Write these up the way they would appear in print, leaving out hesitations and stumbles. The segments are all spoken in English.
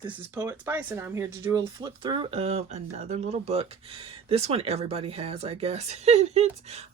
This is Poet Spice, and I'm here to do a flip through of another little book. This one everybody has, I guess.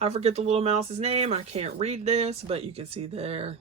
I forget the little mouse's name. I can't read this, but you can see there.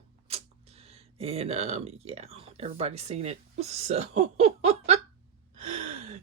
And yeah, everybody's seen it. So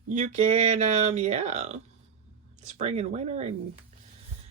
you can yeah, spring and winter, and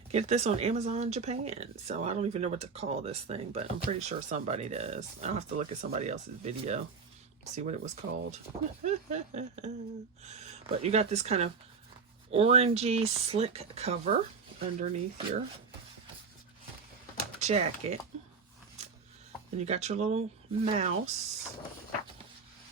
get this on Amazon Japan. So I don't even know what to call this thing, but I'm pretty sure somebody does. I'll have to look at somebody else's video, see what it was called. But you got this kind of orangey slick cover underneath your jacket. And you got your little mouse.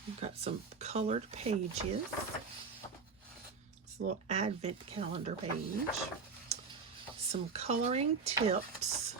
You've got some colored pages. It's a little advent calendar page. Some coloring tips.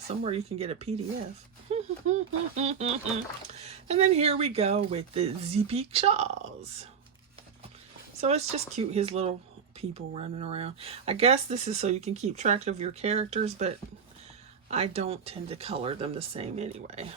Somewhere you can get a PDF. And then here we go with the Zipeak Shaws. So it's just cute, his little people running around. I guess this is so you can keep track of your characters, but I don't tend to color them the same anyway.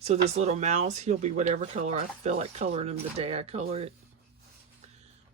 So this little mouse, he'll be whatever color I feel like coloring him the day I color it.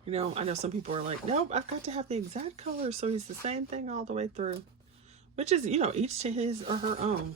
You know, I know some people are like, nope, I've got to have the exact color so he's the same thing all the way through. Which is, you know, each to his or her own.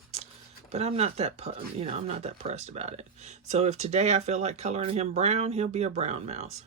But I'm not that, you know, I'm not that pressed about it. So if today I feel like coloring him brown, he'll be a brown mouse.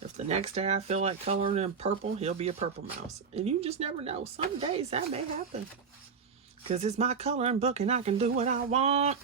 If the next day I feel like coloring him purple, he'll be a purple mouse. And you just never know. Some days that may happen. Because it's my coloring book and I can do what I want.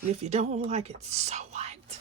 And if you don't like it, so what?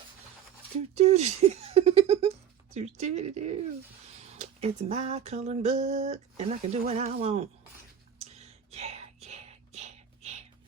It's my coloring book and I can do what I want.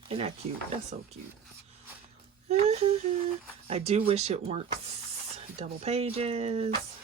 Isn't that cute? That's so cute. I do wish it weren't double pages,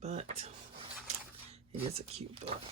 but it is a cute book.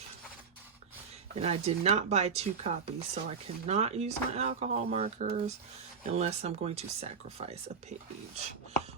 And I did not buy 2 copies, so I cannot use my alcohol markers unless I'm going to sacrifice a page.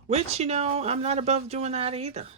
Which, you know, I'm not above doing that either.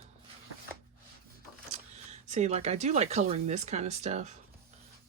See, like, I do like coloring this kind of stuff.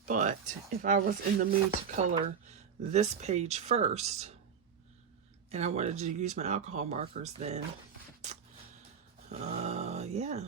But if I was in the mood to color this page first, and I wanted to use my alcohol markers, then, yeah,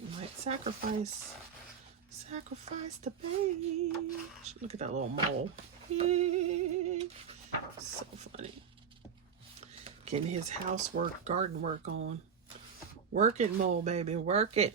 you might sacrifice the page. Look at that little mole. So funny. Getting his housework, garden work on. Work it, mole, baby, work it.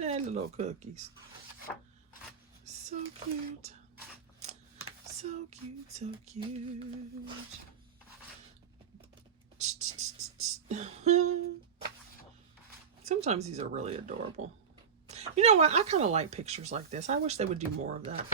And the little cookies. So cute. So cute, so cute. Sometimes these are really adorable. You know what? I kind of like pictures like this. I wish they would do more of that.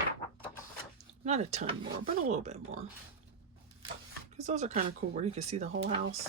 Not a ton more, but a little bit more. Because those are kind of cool where you can see the whole house.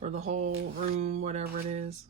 Or the whole room, whatever it is.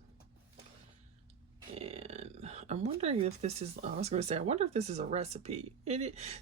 And I'm wondering if this is, I was going to say, I wonder if this is a recipe.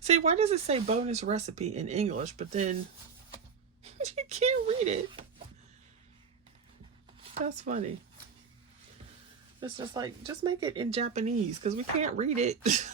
See, why does it say bonus recipe in English, but then you can't read it? That's funny. It's just like, just make it in Japanese because we can't read it.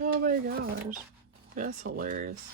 Oh my gosh. That's hilarious.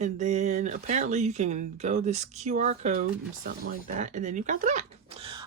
And then apparently you can go this QR code and something like that. And then you've got the back.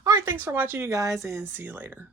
All right, thanks for watching, you guys, and see you later.